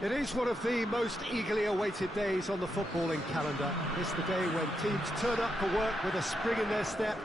It is one of the most eagerly awaited days on the footballing calendar. It's the day when teams turn up for work with a spring in their step.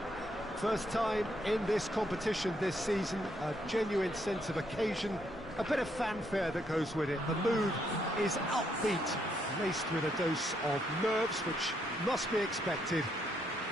First time in this competition this season, a genuine sense of occasion, a bit of fanfare that goes with it. The mood is upbeat, laced with a dose of nerves, which must be expected.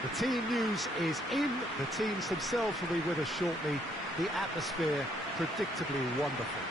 The team news is in, the teams themselves will be with us shortly. The atmosphere predictably wonderful.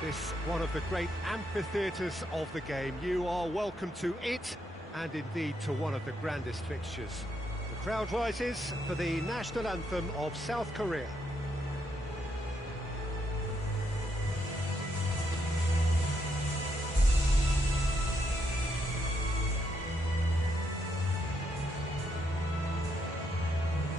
This one of the great amphitheatres of the game. You are welcome to it, and indeed to one of the grandest fixtures. The crowd rises for the national anthem of South Korea.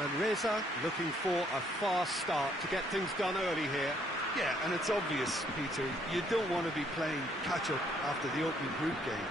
Manresa looking for a fast start to get things done early here. Yeah, and it's obvious, Peter, you don't want to be playing catch-up after the opening group game.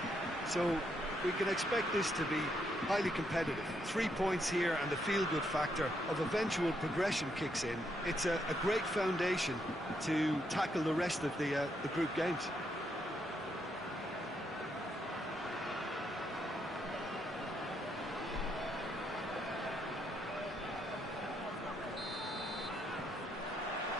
So we can expect this to be highly competitive. 3 points here and the feel-good factor of eventual progression kicks in. It's a great foundation to tackle the rest of the group games.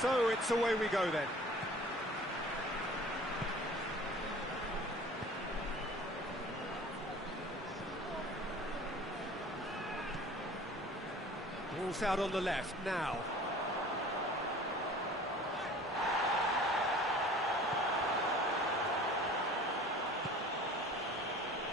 So it's away we go then. Ball's out on the left now.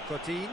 Cotin.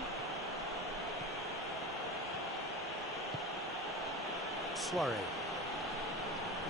Suarez.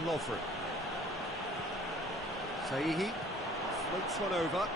Lovren. Saihi floats one over,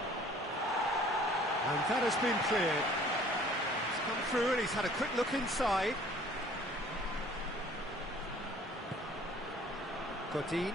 and that has been cleared. He's come through and he's had a quick look inside. Cotin.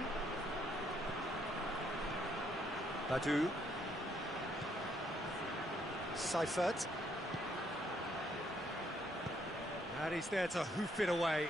Badu. Seifert. And he's there to hoof it away.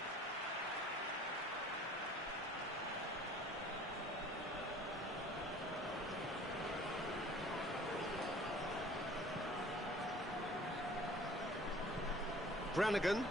Brannigan.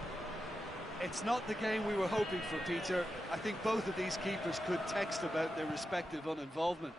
It's not the game we were hoping for, Peter. I think both of these keepers could text about their respective uninvolvement.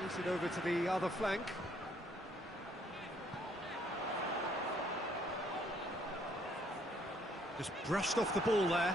Plays it over to the other flank. Just brushed off the ball there.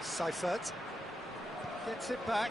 Seifert gets it back.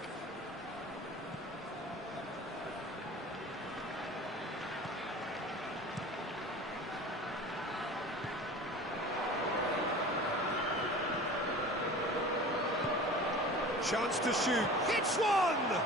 Chance to shoot. Hits one!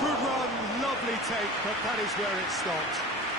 Good run, lovely take, but that is where it stopped.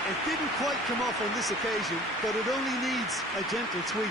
It didn't quite come off on this occasion, but it only needs a gentle tweak.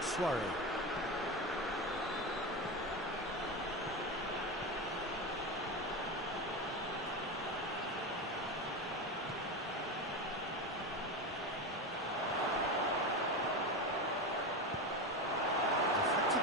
Suarez.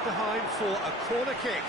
Behind for a corner kick.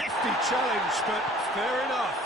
Hefty challenge, but fair enough.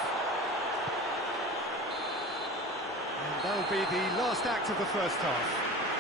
And that'll be the last act of the first half.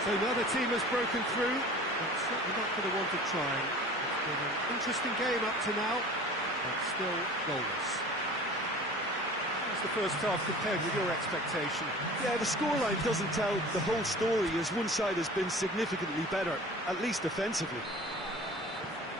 So now the team has broken through, but certainly not going to want to try. It's been an interesting game up to now, but still goalless. the first half compared with your expectation? Yeah, the scoreline doesn't tell the whole story, as one side has been significantly better, at least offensively.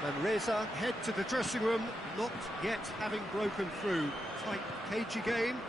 Manresa head to the dressing room, not yet having broken through. Tight, cagey game.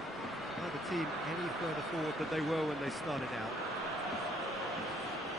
Neither team any further forward than they were when they started out.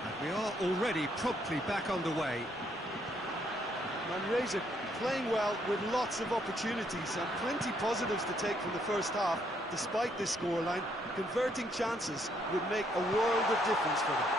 And we are already promptly back underway. Manresa playing well with lots of opportunities and plenty positives to take from the first half. Despite this scoreline, converting chances would make a world of difference for them.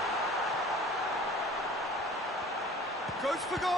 Goes for goal!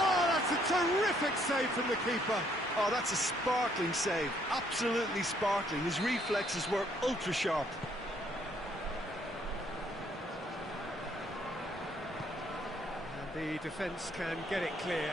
Oh, that's a terrific save from the keeper. Oh, that's a sparkling save, absolutely sparkling. His reflexes were ultra sharp. And the defence can get it clear.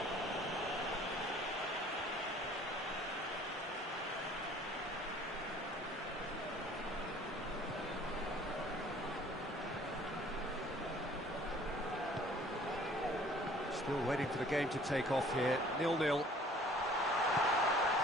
Still waiting for the game to take off here. 0-0.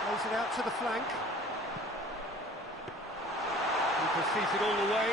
Plays it out to the flank. Keeper sees it all the way.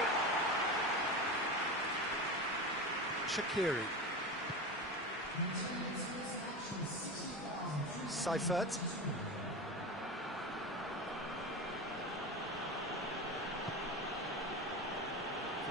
Shaqiri. Seifert.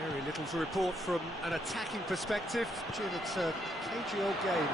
Very little to report from an attacking perspective. Jim, it's a cagey old game.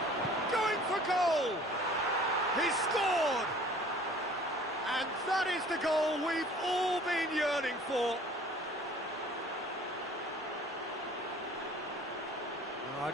Going for goal! He's scored! And that is the goal we've all been yearning for.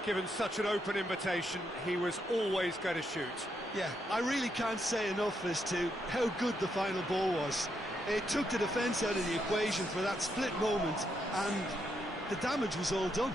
Given such an open invitation, he was always going to shoot. Yeah, I really can't say enough as to how good the final ball was. It took the defence out of the equation for that split moment, and the damage was all done.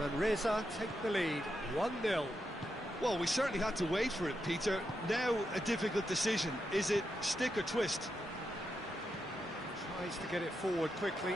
Manresa take the lead, 1-0. Well, we certainly had to wait for it, Peter. Now a difficult decision. Is it stick or twist? Tries to get it forward quickly.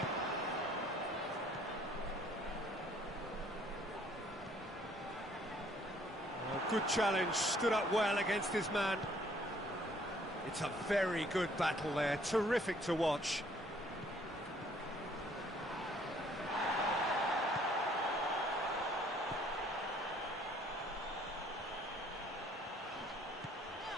Oh, good challenge, stood up well against his man. It's a very good battle there, terrific to watch.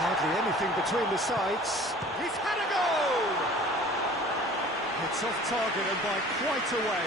Hardly anything between the sides. He's had a goal! It's off target and by quite a way.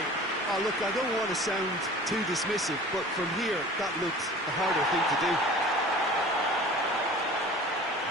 Oh, look, I don't want to sound too dismissive, but from here, that looked the harder thing to do.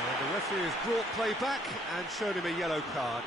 And the referee has brought play back and showed him a yellow card.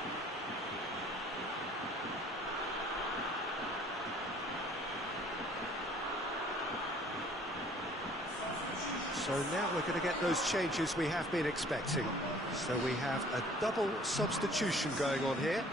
So now we're going to get those changes we have been expecting. So we have a double substitution going on here.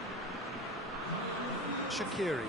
Shaqiri.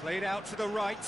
Played out to the right.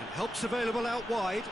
And help's available out wide.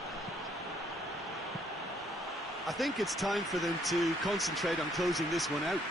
I think it's time for them to concentrate on closing this one out.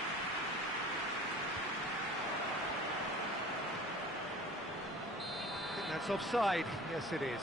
That's offside. Yes, it is.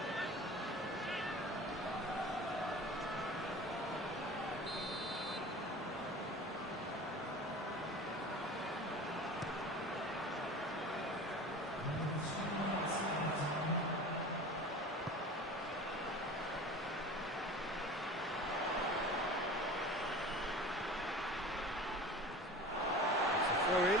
It's a throw in.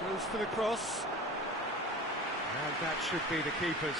Goes for the cross, and that should be the keeper's.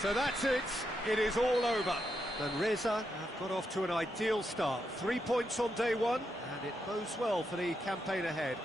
So that's it, it is all over. And Reza have got off to an ideal start. 3 points on day one, and it bodes well for the campaign ahead.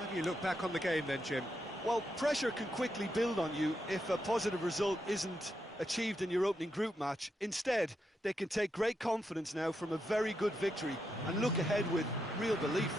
How do you look back on the game then, Jim? Well, pressure can quickly build on you if a positive result isn't achieved in your opening group match. Instead, they can take great confidence now from a very good victory and look ahead with real belief.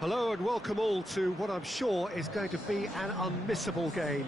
Hello and welcome all to what I'm sure is going to be an unmissable game.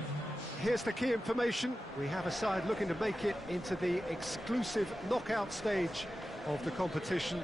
Here's the key information. We have a side looking to make it into the exclusive knockout stage of the competition.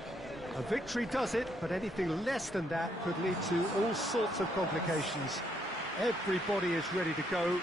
A victory does it, but anything less than that could lead to all sorts of complications. Everybody is ready to go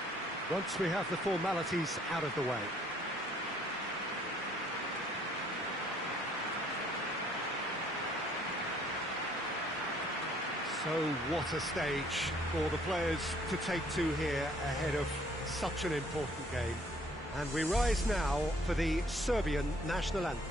once we have the formalities out of the way. So what a stage for the players to take to here ahead of such an important game. And we rise now for the Serbian national anthem.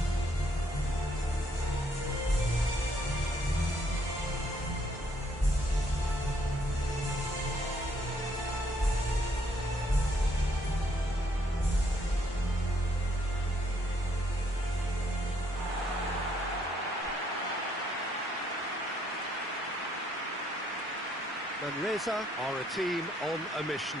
And Reza are a team on a mission.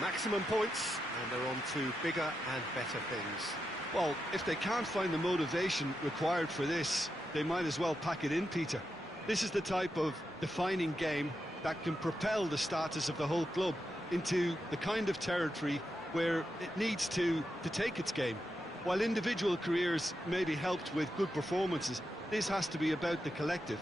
Maximum points, and they're on to bigger and better things. Well, if they can't find the motivation required for this, they might as well pack it in, Peter. This is the type of defining game that can propel the status of the whole club into the kind of territory where it needs to take its game. While individual careers may be helped with good performances, this has to be about the collective.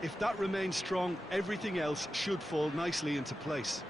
If that remains strong, everything else should fall nicely into place.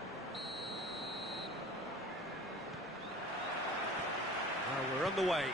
We're on the way.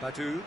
Badu.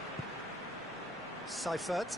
Seifert.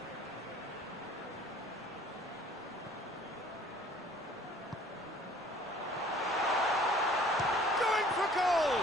Going for goal!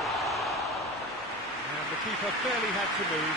And the keeper barely had to move.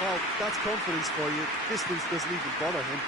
Well, that's confidence for you. Distance doesn't even bother him.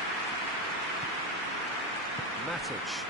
Matic.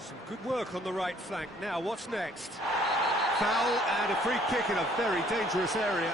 Some good work on the right flank. Now, what's next? Foul and a free kick in a very dangerous area.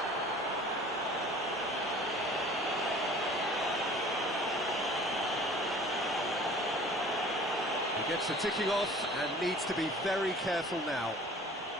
He gets the ticking off and needs to be very careful now.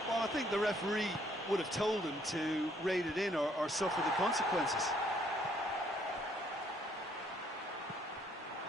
Well, I think the referee would have told him to rate it in or suffer the consequences.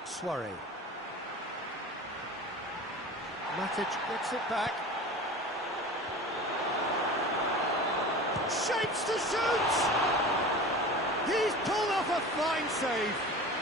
Suarez. Matic gets it back. Shapes to shoot! He's pulled off a fine save.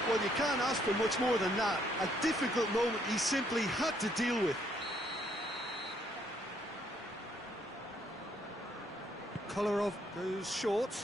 Well, you can't ask for much more than that. A difficult moment he simply had to deal with. Kolarov goes short.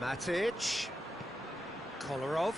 Matic. Kolarov.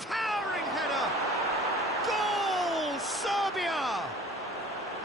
Towering header! Goal! Serbia!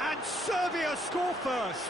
And Serbia score first.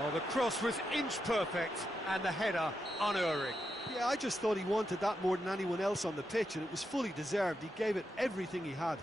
Oh, the cross was inch perfect, and the header unerring. Yeah, I just thought he wanted that more than anyone else on the pitch, and it was fully deserved. He gave it everything he had.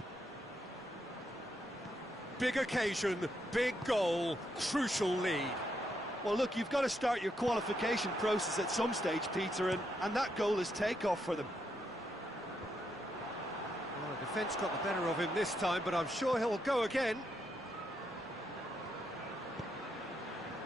Big occasion, big goal, crucial lead. Well, look, you've got to start your qualification process at some stage, Peter, and that goal is takeoff for them. Well, the defence got the better of him this time, but I'm sure he'll go again.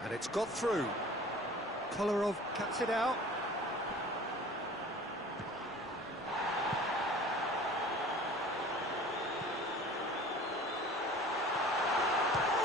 And it's got through. Kolarov cuts it out.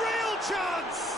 Real chance!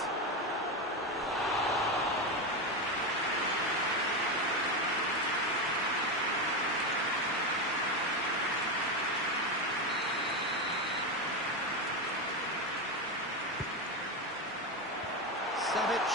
Savic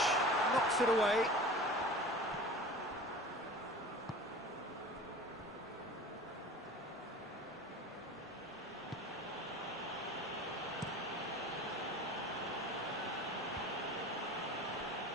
knocks it away.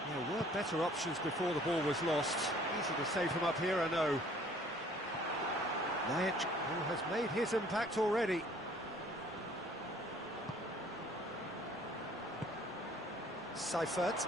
There were better options before the ball was lost. Easy to save him up here, I know. Lajic, who has made his impact already. Seifert.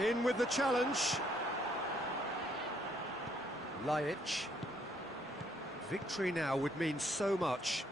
In with the challenge. Lajic. Victory now would mean so much.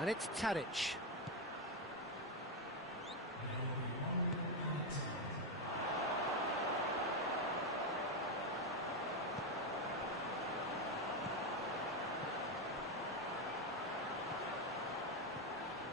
And it's Tadic.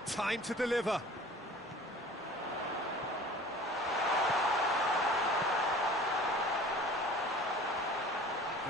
Time to deliver.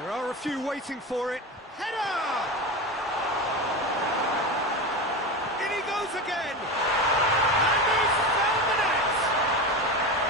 There are a few waiting for it. Header! In he goes again. And he's found the net.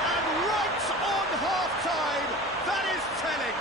And right on half-time, that is telling.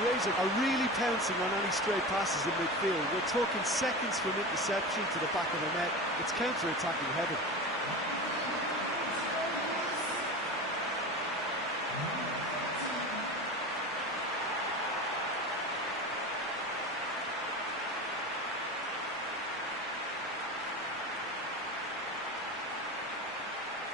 Malaysia are really pouncing on any stray passes in midfield. We're talking seconds from interception to the back of the net. It's counter-attacking heaven.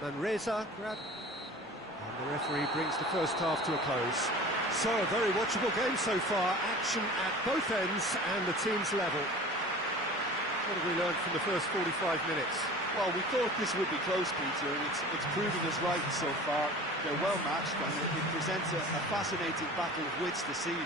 Manresa grab, and the referee brings the first half to a close. So a very watchable game so far, action at both ends and the team's level. What have we learned from the first 45 minutes? Well, we thought this would be close, Peter, and it's proving us right so far. They're well matched, and it presents a fascinating battle of wits to see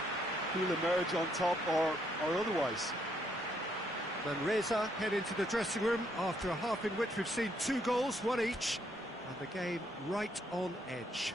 who'll emerge on top or otherwise. Manresa head into the dressing room after a half in which we've seen 2 goals, 1 each, and the game right on edge.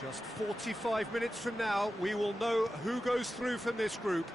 Just 45 minutes from now, we will know who goes through from this group.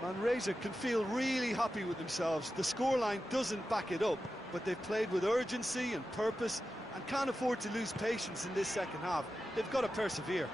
Manresa can feel really happy with themselves. The scoreline doesn't back it up, but they've played with urgency and purpose and can't afford to lose patience in this second half. They've got to persevere.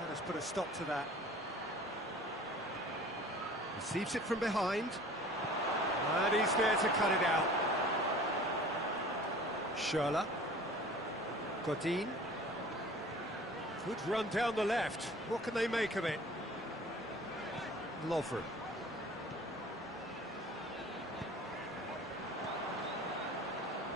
Let us put a stop to that. Receives it from behind. And he's there to cut it out. Schürrle. Godin. Good run down the left. What can they make of it? Lovren.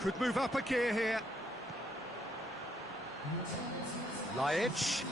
Could move up a gear here. Lajic.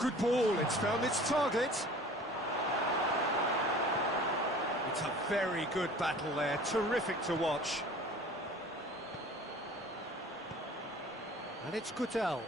Good ball, it's found its target. It's a very good battle there, terrific to watch. And it's Gutel.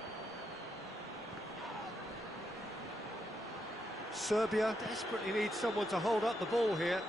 Serbia desperately needs someone to hold up the ball here.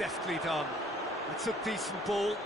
deftly done. It's a decent ball. And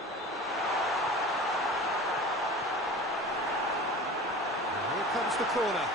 here comes the corner.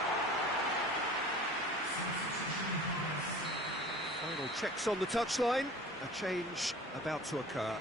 Final checks on the touchline. A change about to occur.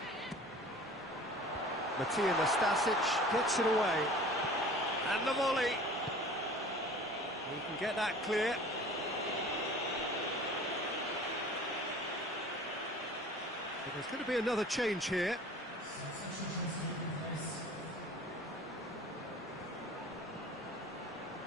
Matija Nastasic gets it away. And the volley. We can get that clear. But there's going to be another change here.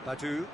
Badu.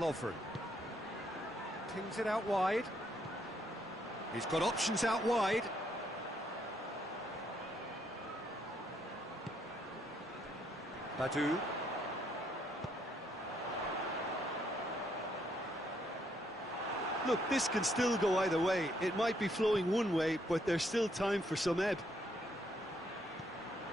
Lovren. Tings it out wide. He's got options out wide. Badu. Look, this can still go either way. It might be flowing one way, but there's still time for some ebb.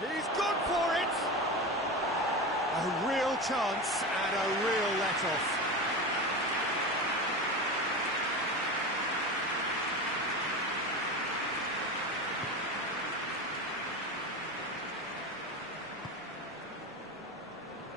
He's gone for it! A real chance and a real let-off.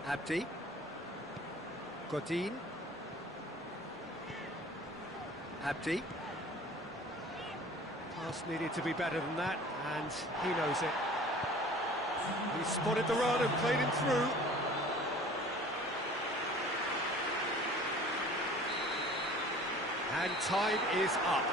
Abdi. Godin. Abdi. Pass needed to be better than that, and he knows it. He spotted the run and played him through. And time is up.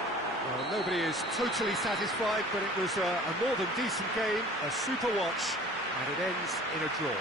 Well, nobody is totally satisfied, but it was a more than decent game, a super watch, and it ends in a draw.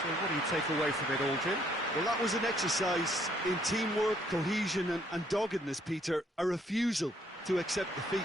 So what do you take away from it all, Jim? Well, that was an exercise in teamwork, cohesion and doggedness, Peter. A refusal to accept defeat.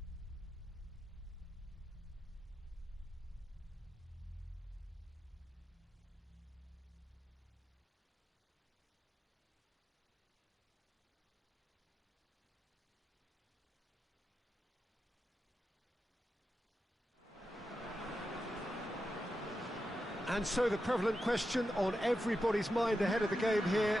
And so the prevalent question on everybody's mind ahead of the game here,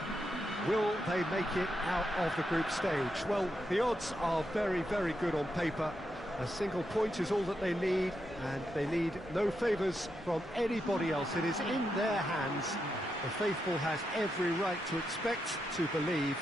will they make it out of the group stage? Well, the odds are very, very good on paper. A single point is all that they need, and they need no favours from anybody else. It is in their hands. The faithful has every right to expect, to believe,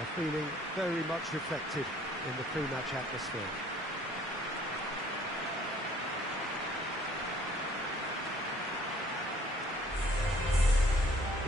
a feeling very much reflected in the pre-match atmosphere.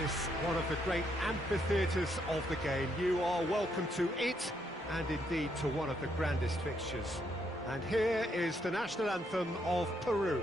This one of the great amphitheatres of the game. You are welcome to it, and indeed to one of the grandest fixtures. And here is the national anthem of Peru.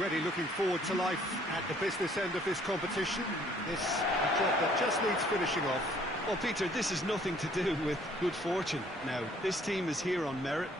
Already looking forward to life at the business end of this competition. This a job that just needs finishing off. Well, Peter, this is nothing to do with good fortune now. This team is here on merit,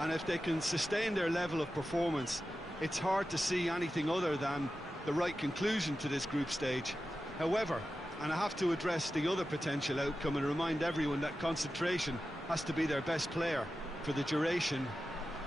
and if they can sustain their level of performance, it's hard to see anything other than the right conclusion to this group stage. However, and I have to address the other potential outcome and remind everyone that concentration has to be their best player for the duration,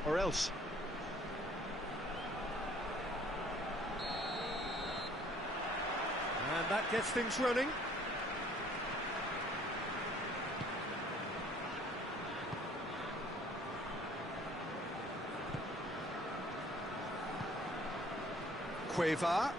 or else. And that gets things running. Cueva.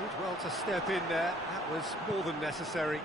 Did well to step in there. That was more than necessary.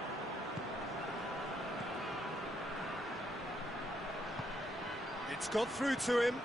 It's got through to him.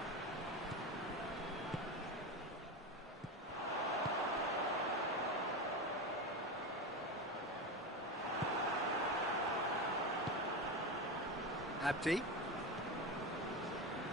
Abdi.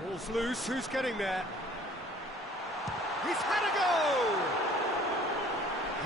Ball's loose, who's getting there? He's had a go!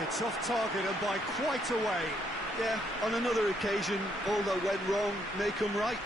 It's off target and by quite a way. Yeah, on another occasion, all that went wrong may come right.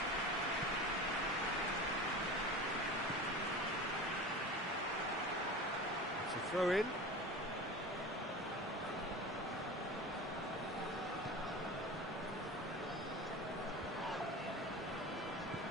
It's a throw in.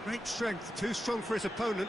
Great strength, too strong for his opponent.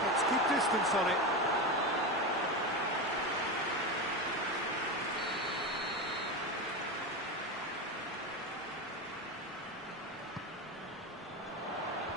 Gets good distance on it.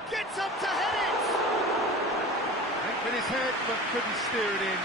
Gets up to head it! Went with his head, but couldn't steer it in.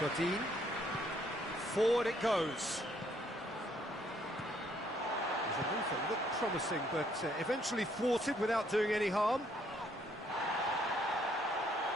Godin. Forward it goes. There's a move that looked promising, but eventually thwarted without doing any harm.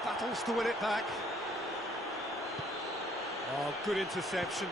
Battles to win it back. Oh, good interception.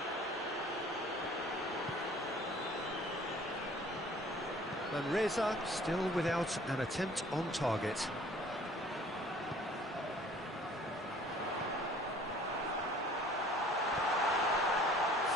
Manresa still without an attempt on target.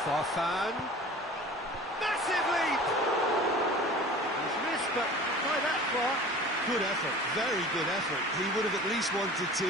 Farfan. Massive leap! He's missed, but by that far. Good effort, very good effort. He would have at least wanted to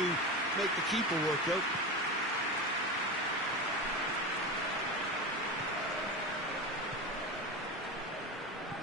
make the keeper work out.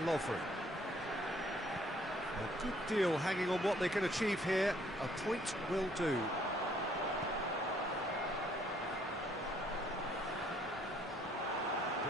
Lovely. A good deal hanging on what they can achieve here. A point will do.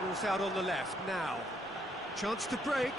Ball's out on the left now. Chance to break.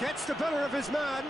Gets the better of his man.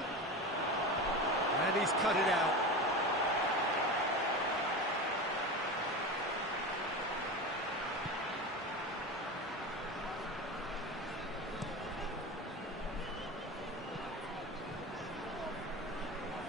And he's cut it out.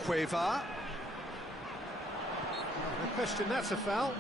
Cueva. No question, that's a foul.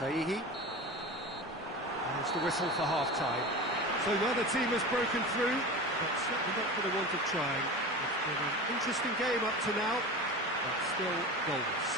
Saihi. There's the whistle for half-time. So the team has broken through, but certainly not for the want of trying. It's been an interesting game up to now, but still goals.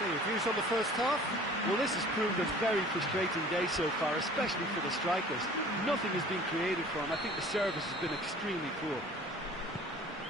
So your views on the first half? Well, this has proved a very frustrating day so far, especially for the strikers. Nothing has been created for them. I think the service has been extremely poor.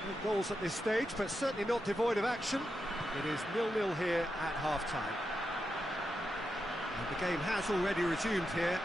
No goals at this stage, but certainly not devoid of action. It is 0-0 here at half-time. And the game has already resumed here.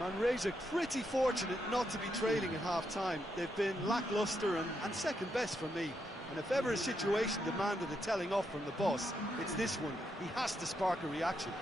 Malaysia pretty fortunate not to be trailing at half-time. They've been lacklustre and second best for me. And if ever a situation demanded a telling off from the boss, it's this one. He has to spark a reaction.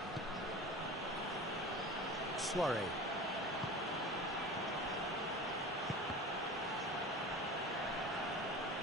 Suarez.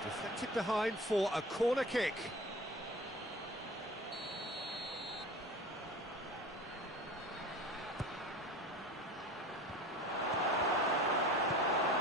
Deflected behind for a corner kick.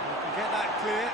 You can get that clear.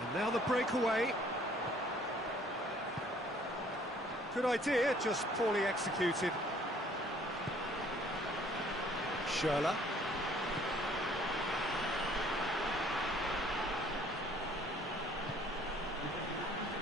And now the breakaway. Good idea, just poorly executed. Schürrle.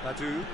Badu.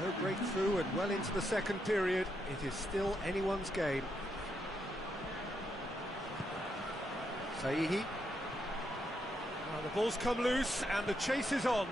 No breakthrough and well into the second period. It is still anyone's game. Saihi. Now the ball's come loose and the chase is on.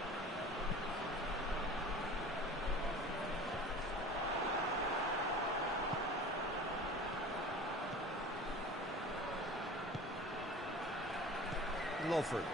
Lawford.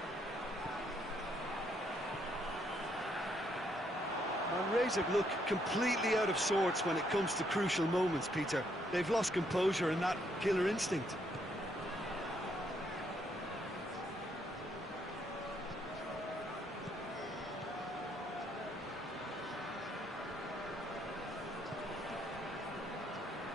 Malaysia look completely out of sorts when it comes to crucial moments, Peter. They've lost composure and that killer instinct.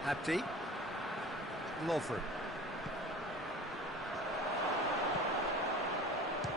Abdi. Lawford.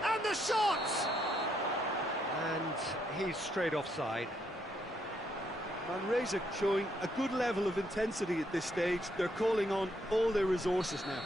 And the shot! And he's straight offside. Malaysia showing a good level of intensity at this stage. They're calling on all their resources now.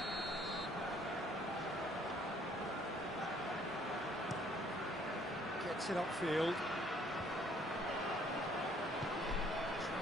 Gets it upfield.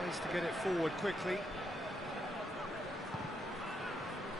Tries to get it forward quickly.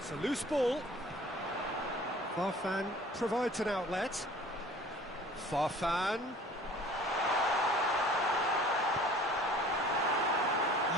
It's a loose ball. Farfan provides an outlet. Farfan.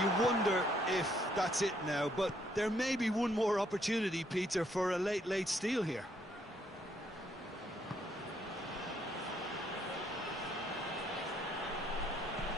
You wonder if that's it now, but there may be one more opportunity, Peter, for a late steal here.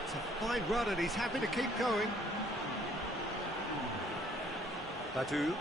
It's a fine run and he's happy to keep going. Badu.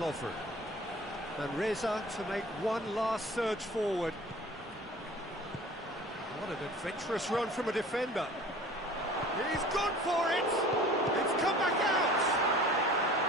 Lawford. And Reza to make one last surge forward. What an adventurous run from a defender. He's gone for it! It's come back out!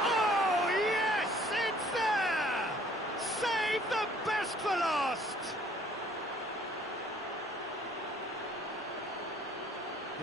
Oh, yes! It's there! Save the best for last!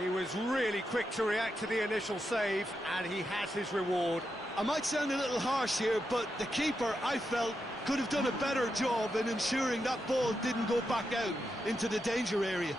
He was really quick to react to the initial save, and he has his reward. I might sound a little harsh here, but the keeper, I felt, could have done a better job in ensuring that ball didn't go back out into the danger area.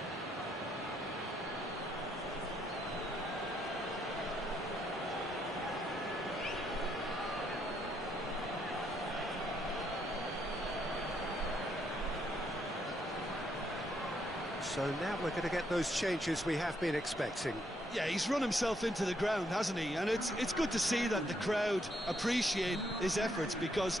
So now we're going to get those changes we have been expecting. Yeah, he's run himself into the ground, hasn't he? And it's good to see that the crowd appreciate his efforts, because...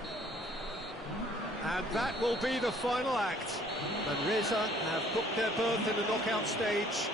And that will be the final act. And Reza have booked their berth in the knockout stage.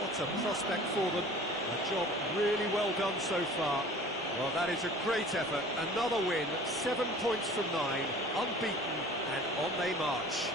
What a prospect for them. A job really well done so far. Well, that is a great effort. Another win, 7 points from 9, unbeaten, and on they march.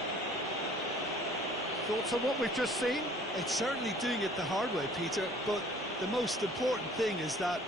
Thoughts on what we've just seen? It's certainly doing it the hard way, Peter, but the most important thing is that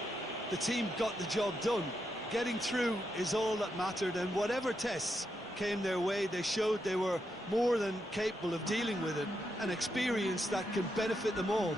the team got the job done. Getting through is all that mattered, and whatever tests came their way, they showed they were more than capable of dealing with it. An experience that can benefit them all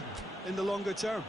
in the longer term.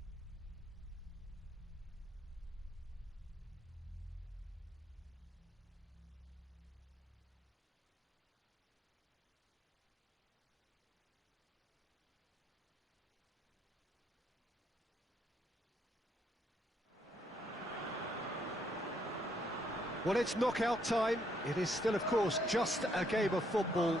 Well, it's knockout time. It is still, of course, just a game of football,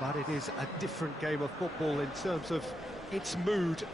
but it is a different game of football in terms of its mood.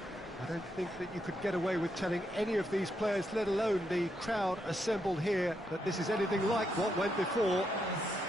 I don't think that you could get away with telling any of these players, let alone the crowd assembled here, that this is anything like what went before.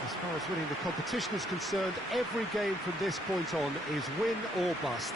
As far as winning the competition is concerned, every game from this point on is win or bust.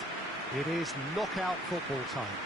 It is knockout football time.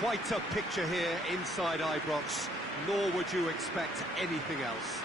Quite a picture here inside Ibrox, nor would you expect anything else.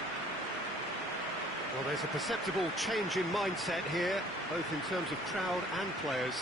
Well, there's a perceptible change in mindset here, both in terms of crowd and players.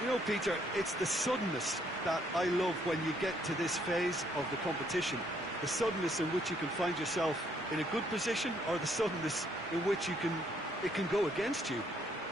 You know, Peter, it's the suddenness that I love when you get to this phase of the competition. The suddenness in which you can find yourself in a good position, or the suddenness in which it can go against you.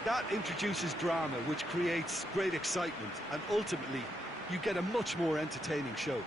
That introduces drama, which creates great excitement, and ultimately you get a much more entertaining show.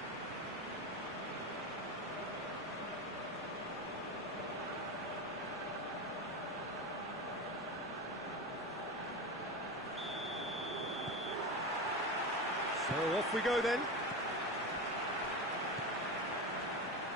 So off we go then.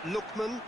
Lookman.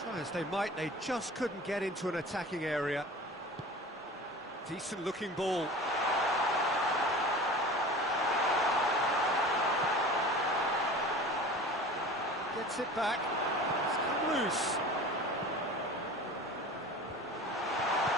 Try as they might, they just couldn't get into an attacking area. Decent looking ball. Gets it back. It's come loose.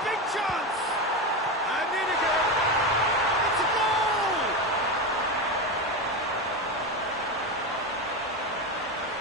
Big chance! And in again! It's a goal!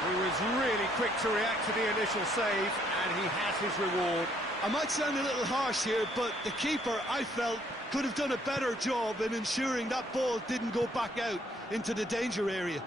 He was really quick to react to the initial save, and he has his reward. I might sound a little harsh here, but the keeper, I felt, could have done a better job in ensuring that ball didn't go back out into the danger area.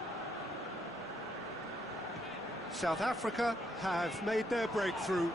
South Africa have made their breakthrough,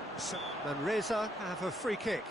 and Reza have a free kick.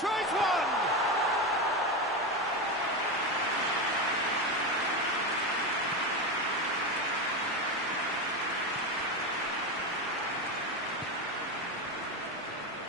Tries one!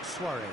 Suarez.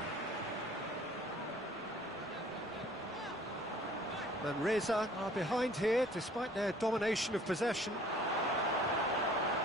Manresa are behind here, despite their domination of possession.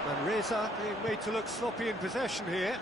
Manresa being made to look sloppy in possession here.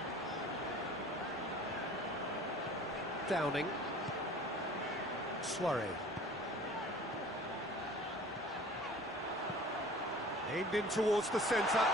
Downing. Soiree. Aimed in towards the centre.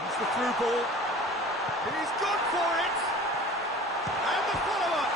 Here's the through ball. He's gone for it! And the follow-up!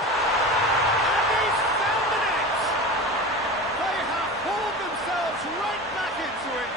And he's found the net! They have hauled themselves right back into it!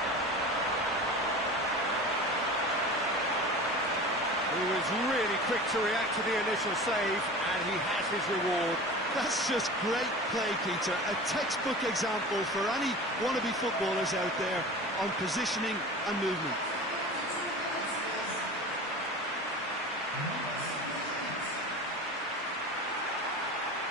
He was really quick to react to the initial save, and he has his reward. That's just great play, Peter. A textbook example for any wannabe footballers out there on positioning and movement.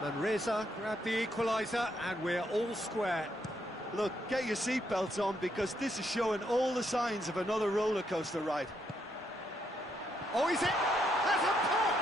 Manresa grabbed the equaliser, and we're all square. Look, get your seatbelts on, because this is showing all the signs of another roller coaster ride. Oh, is it? That's a pop!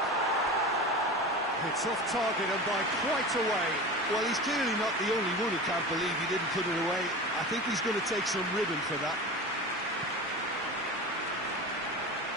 It's off target and by quite a way. Well, he's clearly not the only one who can't believe he didn't put it away. I think he's going to take some ribbon for that.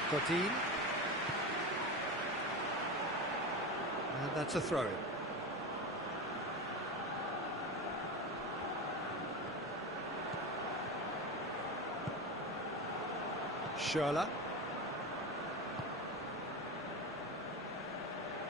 Godin. And that's a throw-in. Schürrle.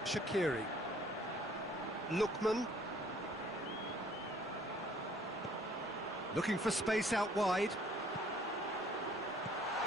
Shaqiri. Lookman. Looking for space out wide.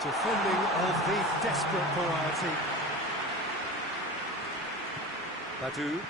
Defending of the desperate variety. Badu.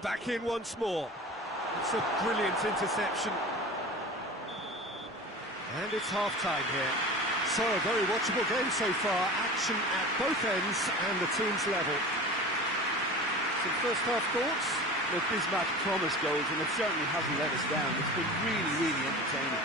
Back in once more. It's a brilliant interception. And it's half-time here. So, a very watchable game so far. Action at both ends and the team's level. Some first-half thoughts? Look, this match promised goals, and it certainly hasn't let us down. It's been really, really entertaining.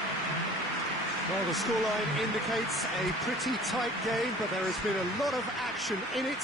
Well, the scoreline indicates a pretty tight game, but there has been a lot of action in it,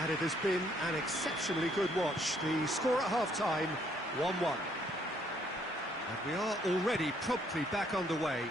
and it has been an exceptionally good watch. The score at half-time, 1-1. And we are already promptly back underway.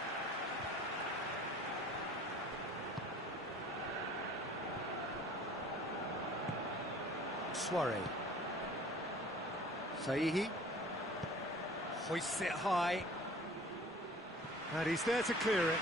Soiree. Saihi. Hoists it high. And he's there to clear it.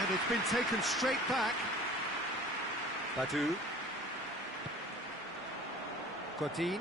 And it's been taken straight back. Badu. Godin.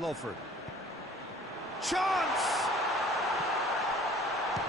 Lovren. Chance!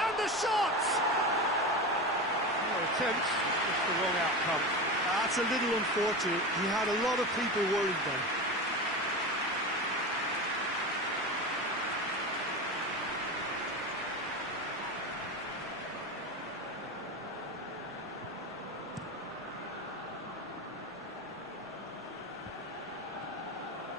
And the shot! No attempt, just the wrong outcome. That's a little unfortunate. He had a lot of people worried then.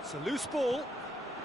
It's a loose ball.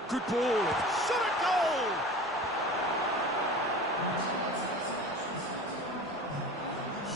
Good ball. Shot at goal!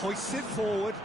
Hoists it forward.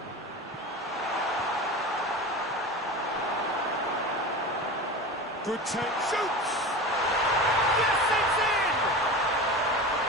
Good take. Shoots! Yes, it's in!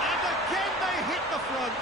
And again they hit the front.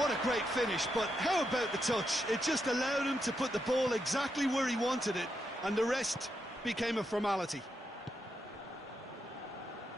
What a great finish, but how about the touch? It just allowed him to put the ball exactly where he wanted it, and the rest became a formality.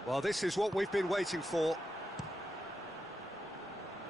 Well, this is what we've been waiting for.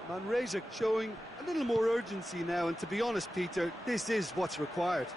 Manresa showing a little more urgency now, and to be honest, Peter, this is what's required.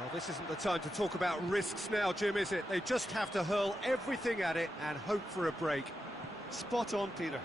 Well, this isn't the time to talk about risks now, Jim, is it? They just have to hurl everything at it and hope for a break. Spot on, Peter.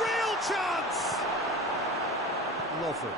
Real chance! Lovely.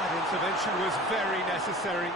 That intervention was very necessary.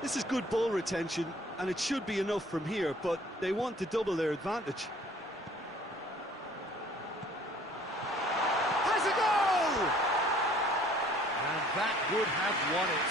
This is good ball retention, and it should be enough from here, but they want to double their advantage. Has a goal! And that would have won it.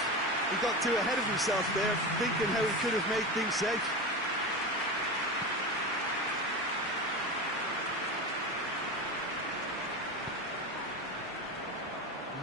He got too ahead of himself there, thinking how he could have made things safe.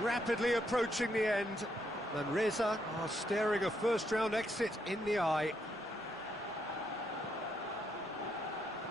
Rapidly approaching the end. Manresa are staring a first-round exit in the eye.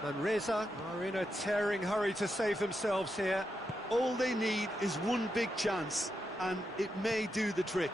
Manresa are in a tearing hurry to save themselves here. All they need is one big chance, and it may do the trick.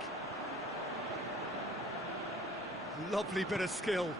Lovely bit of skill.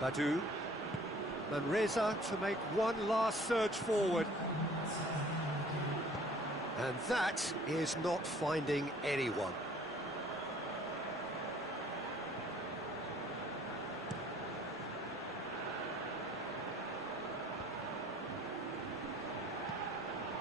Badu. Manresa to make one last surge forward. And that is not finding anyone.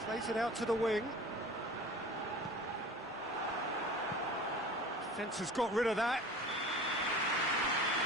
Plays it out to the wing. Defence has got rid of that.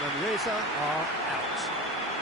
Manresa are out.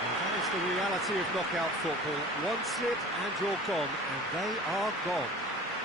And that is the reality of knockout football. One slip and you're gone, and they are gone.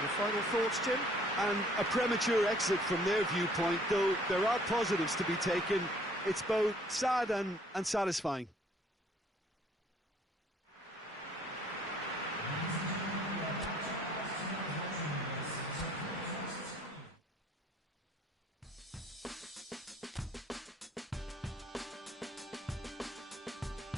Your final thoughts, Jim? And a premature exit from their viewpoint, though there are positives to be taken. It's both sad and satisfying.